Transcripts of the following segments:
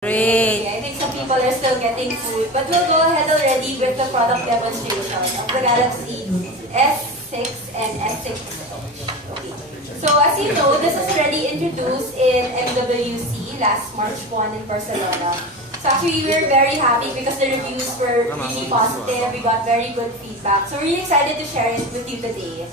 Great. Okay, I think some people are still getting food, but we'll go ahead already with the product demonstration of the Galaxy S6 and S6 Touch. Okay. So as you know, this is already introduced in MWC last March 1 in Barcelona. So actually, we were very happy because the reviews were really positive. We got very good feedback. So we're really excited to share it with you today.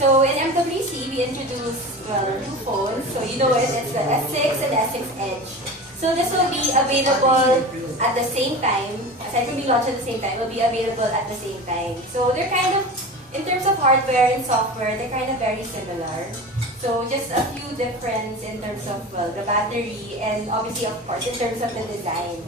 So in MWC, we introduced, two phones. So you know it, it's the S6 and S6 Edge. So this will be available at the same time. Aside from being launched at the same time, it will be available at the same time. So they're kind of, in terms of hardware and software, they're kind of very similar. So just a few difference in terms of, the battery and obviously, of course, in terms of the design.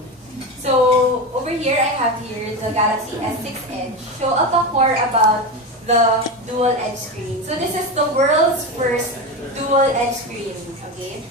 So over here, I have here the Galaxy S6 Edge. So I'll talk more about the dual edge screen. So this is the world's first dual edge screen, okay?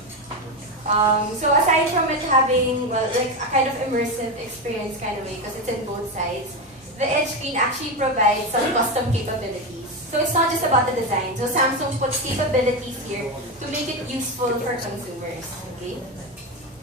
So aside from it having, like a kind of immersive experience kind of way, because it's in both sides, the edge screen actually provides some custom capabilities. So it's not just about the design. So Samsung puts capabilities here to make it useful for consumers, okay?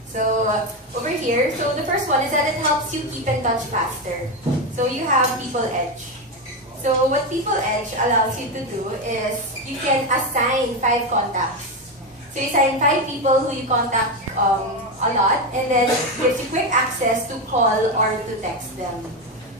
So over here, so the first one is that it helps you keep in touch faster. So you have People Edge. So what People Edge allows you to do is you can assign 5 contacts. So you assign 5 people who you contact a lot, and then it gives you quick access to call or to text them.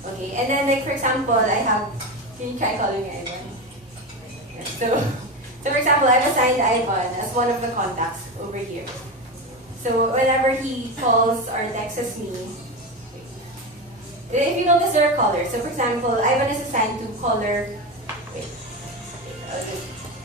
Okay, and then like for example, I have, can you try calling me Ivan? So for example, I've assigned Ivan as one of the contacts over here. So whenever he calls or texts me, if you notice there are colors. So for example, Ivan is assigned to caller,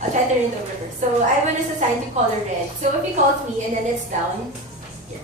I'll try to read it over first. So Ivan is assigned to caller red. So if he calls me and then it's down, here.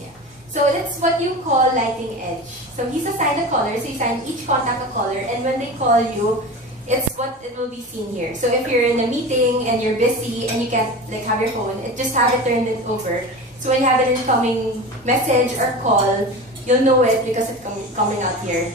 Yeah. So that's what you call lighting edge. So he's assigned a caller, so you assign each contact a caller, and when they call you, it's what it will be seen here. So if you're in a meeting and you're busy and you can't like have your phone, just have it turned it over. So when you have an incoming message or call, you'll know it because it's coming out here.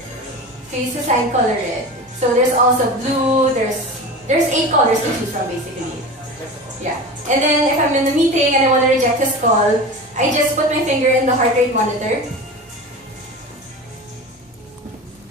So he's assigned color red. So there's also blue, there's 8 colors to choose from basically. Yeah. And then if I'm in a meeting and I want to reject his call, I just put my finger in the heart rate monitor.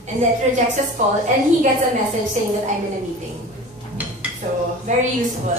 And that rejects his call, and he gets a message saying that I'm in a meeting. So very useful.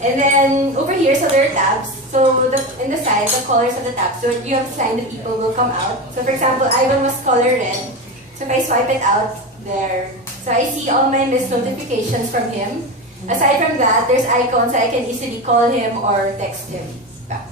And then over here, so there are tabs. So in the side, the colors of the tabs. So you have to sign the people will come out. So for example, Ivan was color red. So if I swipe it out, there. So I see all my missed notifications from him. Aside from that, there's icons so I can easily call him or text him back.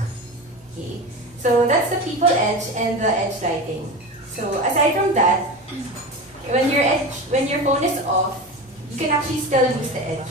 Okay. So that's the People Edge and the edge lighting. So aside from that, when your phone is off, you can actually still use the edge.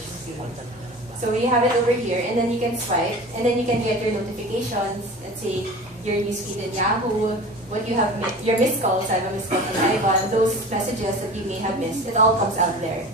So you have it over here, and then you can swipe, and then you can get your notifications. Let's say your newsfeed in Yahoo, what you have, your missed calls. I have a missed call from Ivan. Those messages that you may have missed, it all comes out there.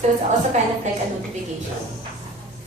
So it's also kind of like a notification.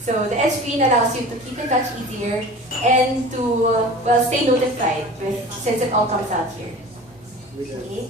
So the edge screen allows you to keep in touch easier and to stay notified since it all comes out here. Okay.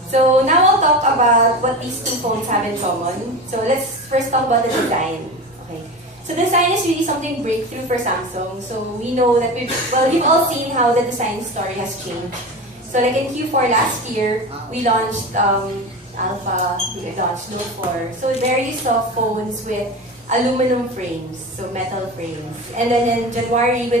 So now I'll talk about what these two phones have in common. So let's first talk about the design. Okay. So design is really something breakthrough for Samsung. So we know that we've all seen how the design story has changed. So like in Q4 last year, we launched Alpha, we launched Note 4. So there you saw phones with aluminum frames, so metal frames. And then in January with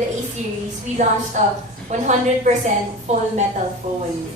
the A series, we launched a 100% full metal phone.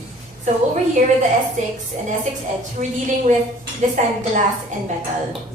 So over here with the S6 and S6 Edge, we're dealing with this time glass and metal.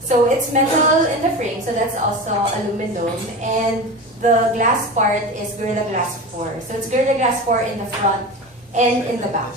So it's metal in the frame, so that's also aluminum, and the glass part is Gorilla Glass 4. So it's Gorilla Glass 4 in the front and in the back.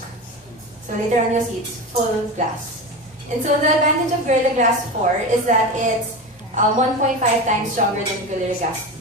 So later on you'll see it's full glass. And so the advantage of Gorilla Glass 4 is that it's 1.5 times stronger than Gorilla Glass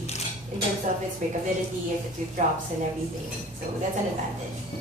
3 in terms of its breakability, if it drops and everything. So that's an advantage.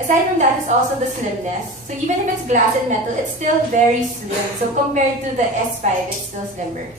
Aside from that is also the slimness. So even if it's glass and metal, it's still very slim. So compared to the S5, it's still slimmer.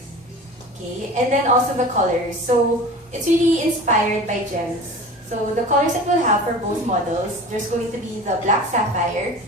Okay, and then also the colors. So it's really inspired by gems. So the colors that we'll have for both models, there's going to be the black sapphire,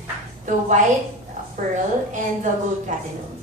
the white pearl, and the gold platinum.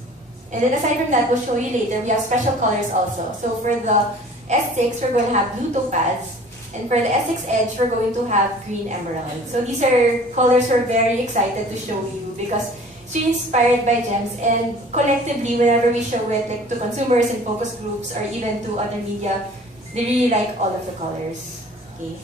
And then aside from that, we'll show you later, we have special colors also. So for the S6, we're going to have blue topaz, And for the S6 Edge, we're going to have green emerald. So these are colors we're very excited to show you because it's really inspired by gems, and collectively, whenever we show it like to consumers and focus groups or even to other media, they really like all of the colors. Okay.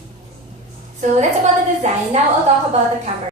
So that's about the design. Now I'll talk about the camera.